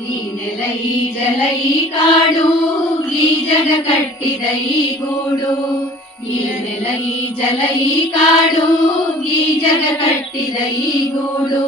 ಈ ನೆಲ ಈ ಜಲ ಈ ಕಾಡು ಈ ಜಗ ಕಟ್ಟಿದ ಈ ಗೂಡು. ಈ ನೆಲ ಈ ಜಲ ಈ ಕಾಡು ಈ ಜಗ ಕಟ್ಟಿದ ಈ ಗೂಡು.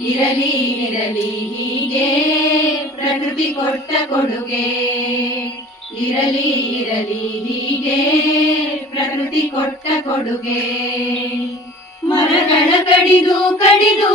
ಇರಲಿ ಇರಲಿ ಹೀಗೆ ಪ್ರಕೃತಿ ಕೊಟ್ಟ ಕೊಡುಗೆ. ಇರಲಿ ಇರಲಿ ಹೀಗೆ ಪ್ರಕೃತಿ ಕೊಟ್ಟ ಕೊಡುಗೆ. ಮರಗಳ ಕಡಿದು ಕಡಿದು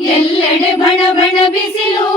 ಎಲ್ಲೆಡೆ ಬಣ ಬಣ ಬಿಸಿಲು.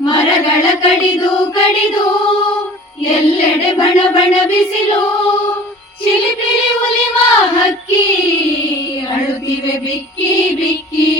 ಮರಗಳ ಕಡಿದು ಕಡಿದು ಎಲ್ಲೆಡೆ ಬಣ ಬಣ ಬಿಸಿಲು. ಚಿಲಿಪಿಲಿ ಉಲಿವ ಹಕ್ಕಿ ಅಳುತ್ತಿವೆ ಬಿಕ್ಕಿ ಬಿಕ್ಕಿ.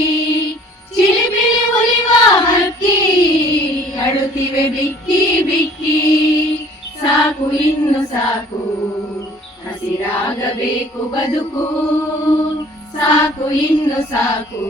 ಚಿಲಿಪಿಲಿ ಉಲಿವ ಹಕ್ಕಿ ಅಳುತ್ತಿವೆ ಬಿಕ್ಕಿ ಬಿಕ್ಕಿ. ಸಾಕು ಇನ್ನು ಸಾಕು ಹಸಿರಾಗಬೇಕು ಬದುಕು. ಸಾಕು ಇನ್ನು ಸಾಕು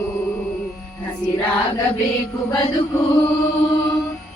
ಹಸಿರಾಗಬೇಕು ಬದುಕು.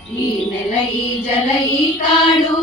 ಈ ನೆಲ ಈ ಜಲ ಈ ಕಾಡು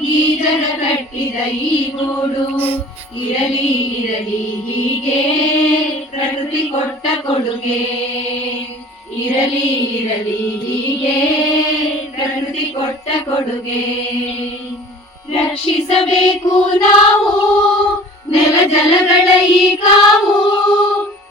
ಈ ಜಗ ಕಟ್ಟಿದ ಈ ಗೂಡು. ಇರಲಿ ಇರಲಿ ಹೀಗೆ ಪ್ರಕೃತಿ ಕೊಟ್ಟ ಕೊಡುಗೆ. ಇರಲಿ ಇರಲಿ ಹೀಗೆ ಪ್ರಕೃತಿ ಕೊಟ್ಟ ಕೊಡುಗೆ. ರಕ್ಷಿಸಬೇಕು ನಾವು ನೆಲ ಜಲಗಳ ಈ ಕಾವು.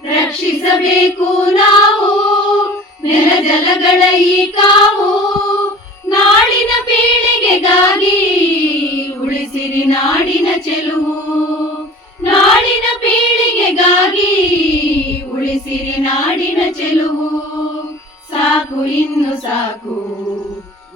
ರಕ್ಷಿಸಬೇಕು ನಾವು ನೆಲ ಜಲಗಳ ಈ ಕಾವು. ನಾಡಿನ ಪೀಳಿಗೆಗಾಗಿ ಉಳಿಸಿರಿ ನಾಡಿನ ಚೆಲುವು. ನಾಡಿನ ಪೀಳಿಗೆಗಾಗಿ ಉಳಿಸಿರಿ ನಾಡಿನ ಚೆಲುವು. ಸಾಕು ಇನ್ನು ಸಾಕು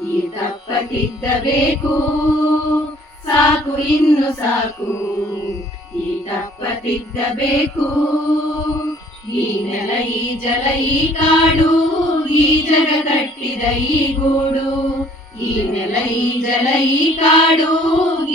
ಈ ತಪ್ಪ ತಿದ್ದಬೇಕು. ಸಾಕು ಇನ್ನು ಸಾಕು ಈ ತಪ್ಪ ತಿದ್ದಬೇಕು. ಈ ನೆಲ ಈ ಜಲ ಈ ಕಾಡು ಈ ಜಗ ಕಟ್ಟಿದ ಈ ಗೂಡು. ಈ ನೆಲ ಈ ಜಲ ಈ ಕಾಡು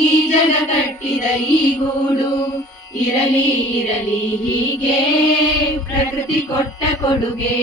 ಈ ಜಗ ಕಟ್ಟಿದ ಈ ಗೂಡು. ಇರಲಿ ಇರಲಿ ಹೀಗೆ ಪ್ರಕೃತಿ ಕೊಟ್ಟ ಕೊಡುಗೆ.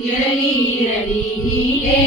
ಇರಲಿ ಇರಲಿ ಹೀಗೆ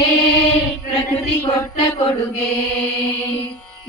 ಪ್ರಕೃತಿ ಕೊಟ್ಟ ಕೊಡುಗೆ.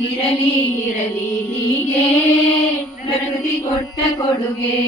ಇರಲಿ ಇರಲಿ ಹೀಗೆ ಪ್ರಕೃತಿ ಕೊಟ್ಟ ಕೊಡುಗೆ.